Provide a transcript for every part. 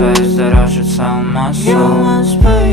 says that I should sell my soul. You must pay,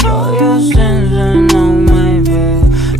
for your sins, and no maybe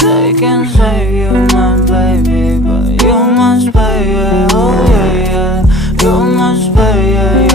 they can save you, my baby, but you must pay, oh yeah. You must pay,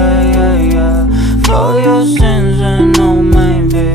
for your sins, and no maybe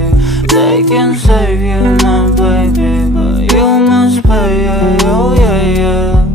they can save you, my baby, but you must pay, oh yeah.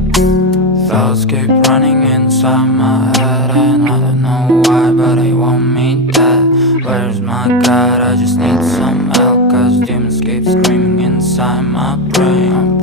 Thoughts keep running inside my head, and I don't know why, but they want me dead. Where's my God? I just need some help, cause demons keep screaming inside my brain. I'm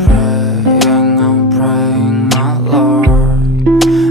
praying, my Lord.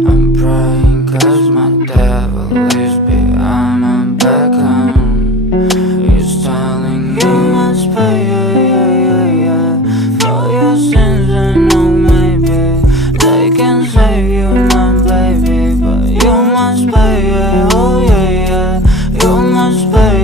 I'm praying cause my devil is behind my back home. He's telling me you must pay, for your sins, and no maybe they can save you, my baby, but you must pay, oh yeah. You must pay,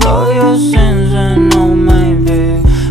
for your sins, and no maybe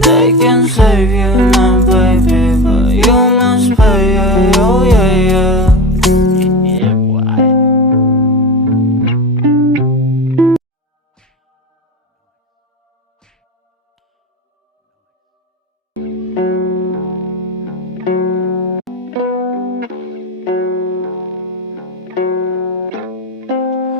they can save you, my baby, but you must pay, oh yeah. Yeah, boy.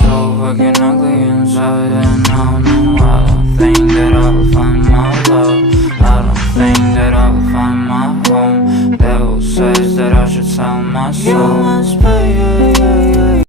So fucking ugly inside, and I don't think that I will find my love. I don't think that I will find my home. Devil says that I should sell my soul. You must pay,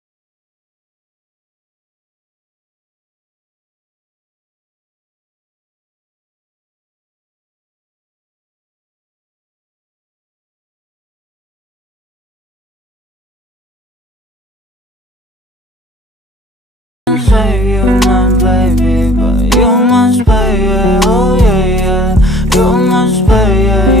save you, my baby, but you must pay, oh yeah. You must pay,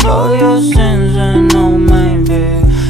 for your sins, and no maybe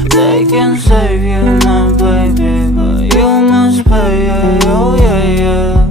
they can save you, my baby, but you must pay, oh yeah.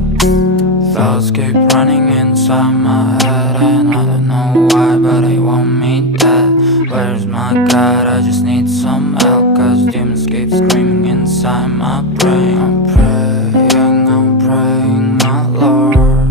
Thoughts keep running inside my head, and I don't know why, but they want me dead. Where's my God? I just need some help, cause demons keep screaming inside my brain. I'm praying, my Lord.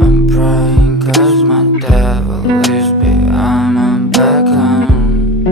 I'm praying cause my devil is behind my back home.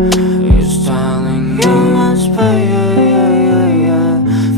He's telling me you must pay,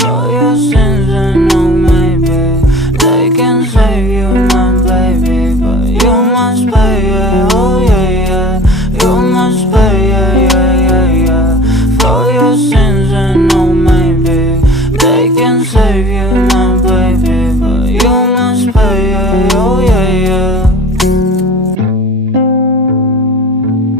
for your sins, and no maybe they can save you,